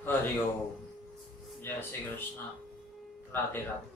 हरि ओम। जय श्री कृष्ण। राधे राधे।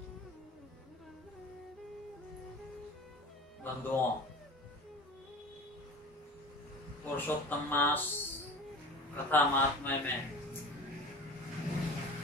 बंधुओं, पुरुषोत्तम मास कथा महात्म्य में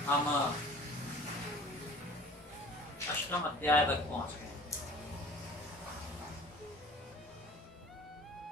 हम 8वें अध्याय तक पहुंच गए।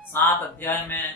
7 अध्याय में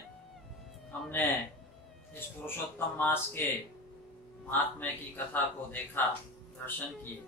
हमने इस पुरुषोत्तम मास के महात्म्य की कथा को देखा, दर्शन किए।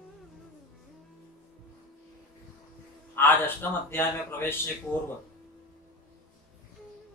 आज 8वें अध्याय में प्रवेश से पूर्व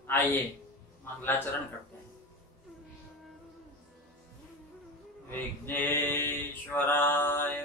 आइए मंगलाचरण करते हैं। विघ्नेश्वराय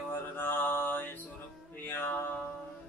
वरदाय सुरप्रियाय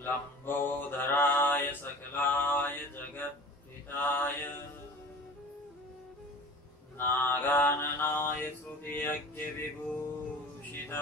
लंबोदराय सकलाय जगद्धिताय नागाननाय श्रुतियज्ञ विभूषिताय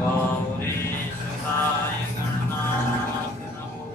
गौरीशताय गणनाथ नमो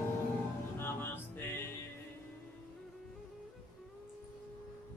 नमस्ते।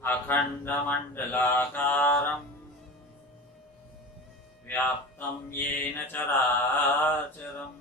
अखंडमंडलाकारं व्याप्तं येन चराचरम्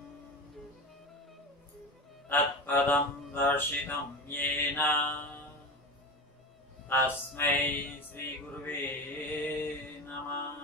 तत्पदं दर्शितं येन तस्मै श्रीगुरुवे नमः।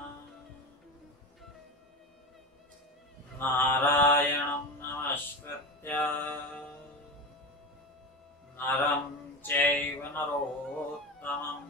नारायणं नमस्कृत्य नरं चैव नरोत्तमं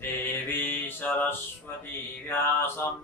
देवी सरस्वती व्यासं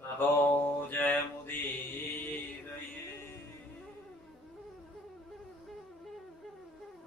ततो जयमुदीरये।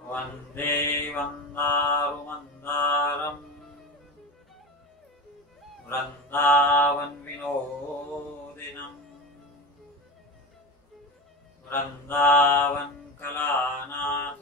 वन्दे वन्दारुमन्दारम् वृन्दावन विनोदिनं वृन्दावन कलानाथ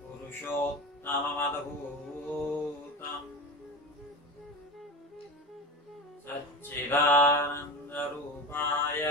पुरुषोत्तममद्भुतम् सच्चिदानन्दरूपाय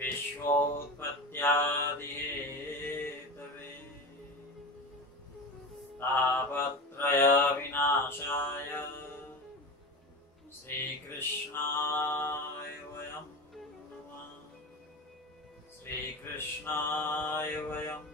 विश्वोत्पत्त्यादिहेतवे तापत्रय विनाशाय श्रीकृष्णाय वयं नमः। श्रीकृष्णाय वयं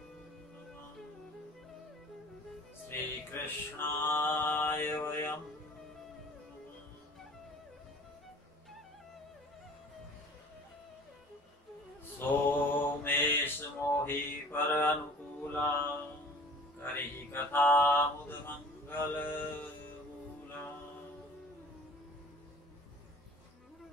नमः। श्रीकृष्णाय वयं नमः। सोमेश मोहि पर अनुकूला करी कथा मुद मंगल मूला।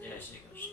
जय श्री कृष्ण।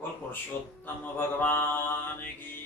बोल पुरुषोत्तम भगवान की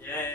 जय।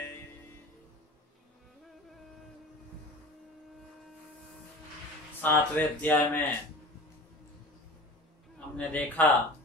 सातवें अध्याय में हमने देखा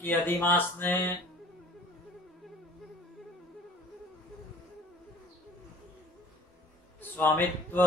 कि अधिमास ने स्वामित्व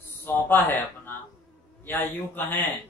सौंपा है अपना, या यूं कहें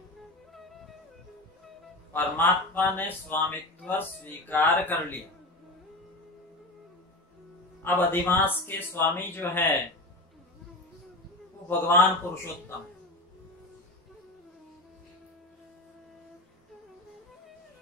परमात्मा ने स्वामित्व स्वीकार कर लिया। अब अधिमास के स्वामी जो है वो भगवान पुरुषोत्तम है।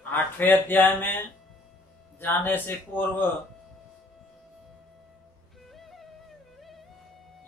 8वें अध्याय में जाने से पूर्व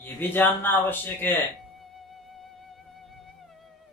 ये भी जानना आवश्यक है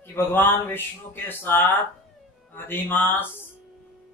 कि भगवान विष्णु के साथ अधिमास,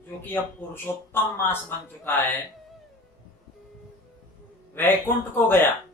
जो कि अब पुरुषोत्तम मास बन चुका है, वैकुंठ को गया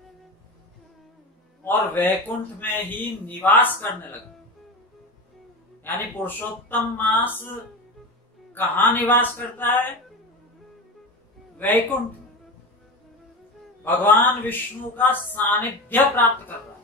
और वैकुंठ में ही निवास करने लगा। यानी पुरुषोत्तम मास कहाँ निवास करता है? वैकुंठ। भगवान विष्णु का सानिध्य प्राप्त कर रहा है।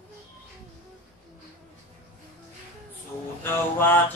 सूत उवाच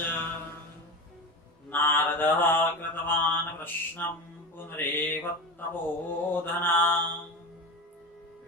नारदः कृतवान् प्रश्नं पुनरेव तपोधना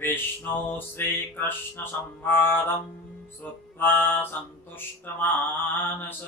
विष्णु श्रीकृष्ण संवादम् श्रुत्वा संतुष्टमानस।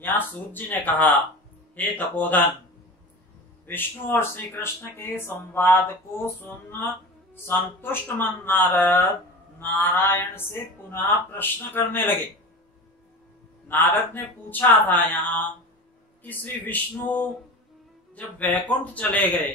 यहाँ सूत जी ने कहा, हे तपोधन, विष्णु और श्री कृष्ण के संवाद को सुन संतुष्ट मन नारद नारायण से पुनः प्रश्न करने लगे। नारद ने पूछा था यहाँ कि श्री विष्णु जब वैकुंठ चले गए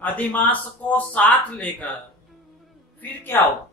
अधिमास को साथ लेकर, फिर क्या हुआ?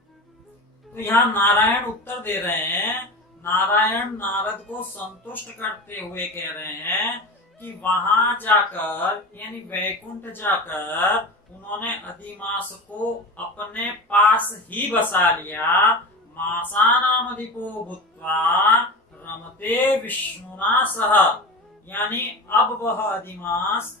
तो यहाँ नारायण उत्तर दे रहे हैं। नारायण नारद को संतुष्ट करते हुए कह रहे हैं कि वहां जाकर यानी वैकुंठ जाकर उन्होंने अधिमास को अपने पास ही बसा लिया। मासानाम अधिपो भूत्वा रमते विष्णुना सह, यानी अब वह अधिमास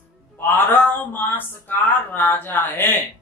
12 मास का राजा है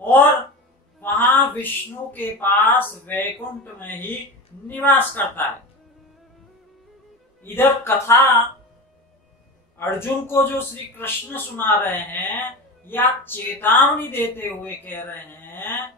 और वहां विष्णु के पास वैकुंठ में ही निवास करता है। इधर कथा अर्जुन को जो श्री कृष्ण सुना रहे हैं या चेतावनी देते हुए कह रहे हैं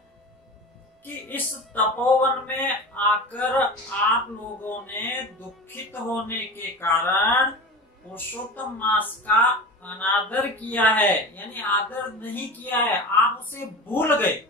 कि इस तपोवन में आकर आप लोगों ने दुखित होने के कारण पुरुषोत्तम मास का अनादर किया है, यानी आदर नहीं किया है, आप उसे भूल गए।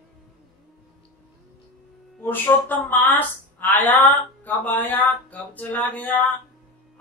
पुरुषोत्तम मास आया, कब आया कब चला गया।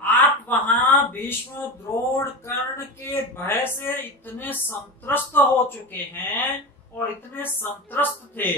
आप वहां भीष्म द्रोण कर्ण के भय से इतने संत्रस्त हो चुके हैं और इतने संत्रस्त थे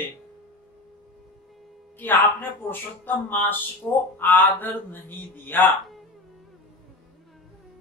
कि आपने पुरुषोत्तम मास को आदर नहीं दिया,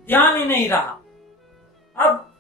ध्यान ही नहीं रहा। अब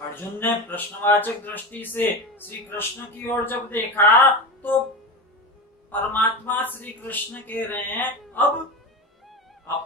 अर्जुन ने प्रश्नवाचक दृष्टि से श्री कृष्ण की ओर जब देखा तो परमात्मा श्री कृष्ण कह रहे हैं, अब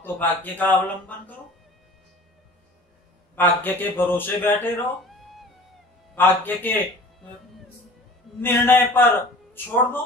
तो भाग्य का अवलंबन करो, भाग्य के भरोसे बैठे रहो, भाग्य के निर्णय पर छोड़ दो,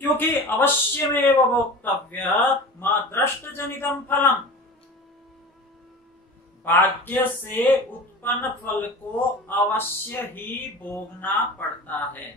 क्योंकि अवश्यमेव भोक्तव्य मा दृष्ट जनितम फलम। भाग्य से उत्पन्न फल को अवश्य ही भोगना पड़ता है।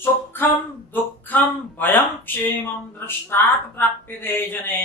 सुखम दुखम भयम क्षेमम दृष्टात् प्राप्यते जने,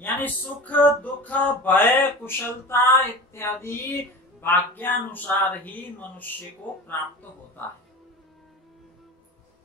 यानी सुख दुख भय कुशलता इत्यादि भाग्यानुसार ही मनुष्य को प्राप्त होता है।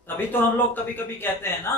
तभी तो हम लोग कभी कभी कहते हैं ना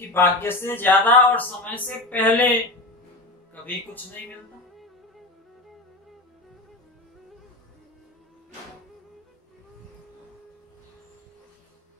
कि भाग्य से ज्यादा और समय से पहले कभी कुछ नहीं मिलता।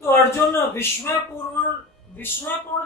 तो अर्जुन विस्मयपूर्ण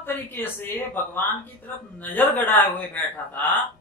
तरीके से भगवान की तरफ नजर गड़ाए हुए बैठा था।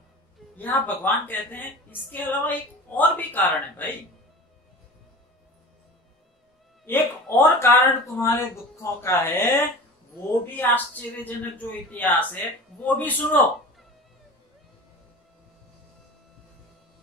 यहाँ भगवान कहते हैं इसके अलावा एक और भी कारण है भाई, एक और कारण तुम्हारे दुखों का है, वो भी आश्चर्यजनक जो इतिहास है वो भी सुनो।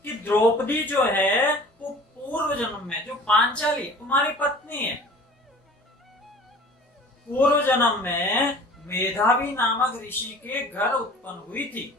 कि द्रौपदी जो है वो पूर्व जन्म में, जो पांचाली तुम्हारी पत्नी है, पूर्व जन्म में मेधावी नामक ऋषि के घर उत्पन्न हुई थी।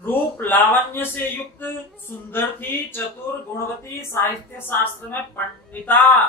रूप लावण्य से युक्त सुंदर थी, चतुर गुणवती, साहित्य शास्त्र में पंडिता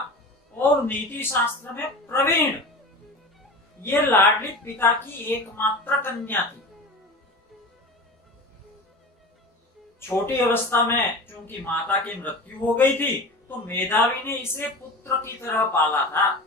और नीति शास्त्र में प्रवीण। ये लाडली पिता की एकमात्र कन्या थी। छोटी अवस्था में चूंकि माता की मृत्यु हो गई थी तो मेधावी ने इसे पुत्र की तरह पाला था।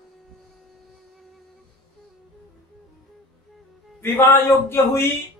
विवाह योग्य हुई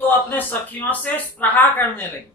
तो अपने सखियों से स्पृहा करने लगी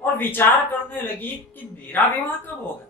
और विचार करने लगी कि मेरा विवाह कब होगा,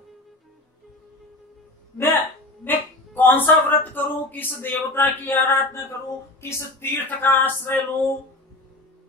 मैं कौन सा व्रत करूं, किस देवता की आराधना करूं, किस तीर्थ का आश्रय लूं,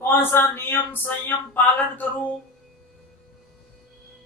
कौन सा नियम संयम पालन करूं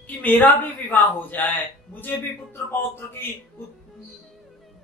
कि मेरा भी विवाह हो जाए, मुझे भी पुत्र पौत्र की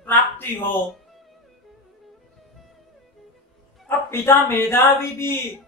प्राप्ति हो। अब पिता मेधावी भी,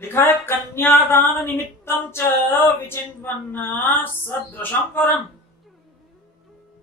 लिखा है कन्यादान निमित्तम च विचिन्वन् सदृशं वरम्।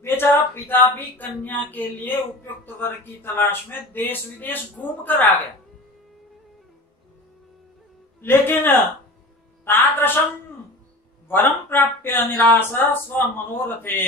बेचारा पिता भी कन्या के लिए उपयुक्त वर की तलाश में देश विदेश घूम कर आ गया। लेकिन तादृशं वरम प्राप्य निराशा स्व मनोरथे,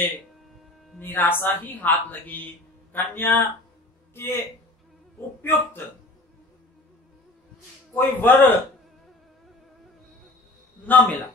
निराशा ही हाथ लगी। कन्या के उपयुक्त कोई वर न मिला।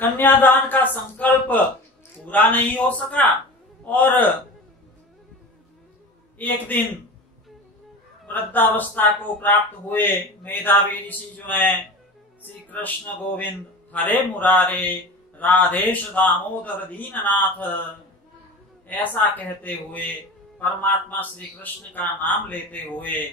कन्यादान का संकल्प पूरा नहीं हो सका और एक दिन वृद्धावस्था को प्राप्त हुए मेधावी ऋषि जो है श्री कृष्ण गोविंद हरे मुरारे राधेश दामोदर दीननाथ ऐसा कहते हुए, परमात्मा श्री कृष्ण का नाम लेते हुए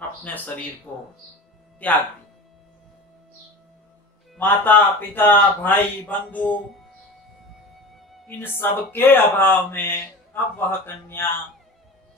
अपने शरीर को त्याग दिया। माता पिता भाई बंधु इन सबके अभाव में अब वह कन्या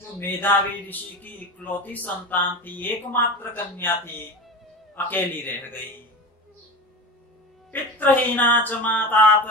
जो मेधावी ऋषि की इकलौती संतान थी, एकमात्र कन्या थी, अकेली रह गई। पितृहीना च मातात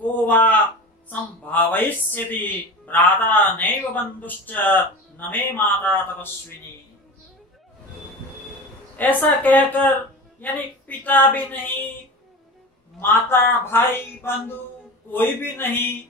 को वा संभावयिष्यति, भ्राता नैव बंधुश्च न मे माता तपस्विनी। ऐसा कहकर यानी पिता भी नहीं, माता भाई बंधु कोई भी नहीं,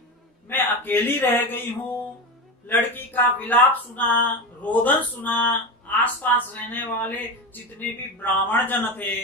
मैं अकेली रह गई हूँ। लड़की का विलाप सुना, रोदन सुना। आसपास रहने वाले जितने भी ब्राह्मण जन थे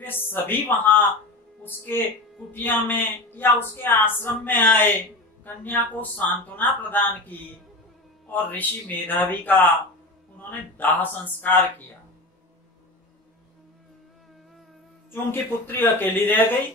वे सभी वहां उसके कुटिया में या उसके आश्रम में आए, कन्या को सांत्वना प्रदान की और ऋषि मेधावी का उन्होंने दाह संस्कार किया। उनकी पुत्री अकेली रह गई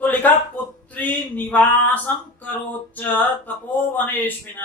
तो लिखा पुत्री निवासम करोच तपोवनेश्विन,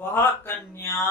वह कन्या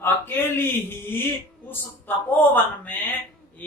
अकेली ही उस तपोवन में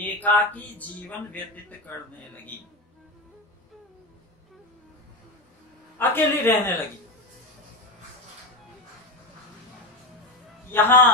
एकाकी जीवन व्यतीत करने लगी, अकेली रहने लगी। यहाँ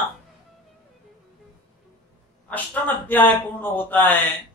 अष्टम अध्याय पूर्ण होता है।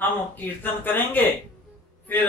हम कीर्तन करेंगे, फिर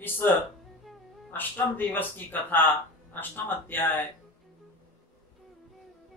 इस अष्टम दिवस की कथा, अष्टम अध्याय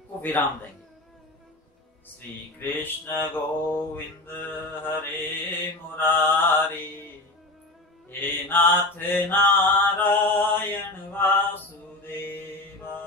को विराम देंगे। श्री कृष्ण गोविंद हरे मुरारी, हे नाथ नारायण वासुदेवा।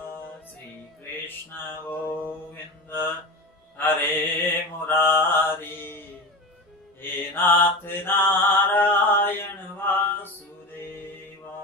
श्री कृष्ण गोविंद हरे मुरारी, हे नाथ नारायण वासुदेवा।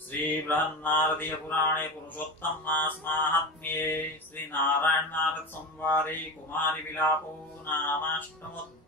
श्री बृहन्नारदीय पुराणे पुरुषोत्तम मास माहात्म्ये श्री नारायण नारद संवारे कुमारी विलापो नामाष्टमोऽध्याय।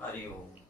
हरि ओम।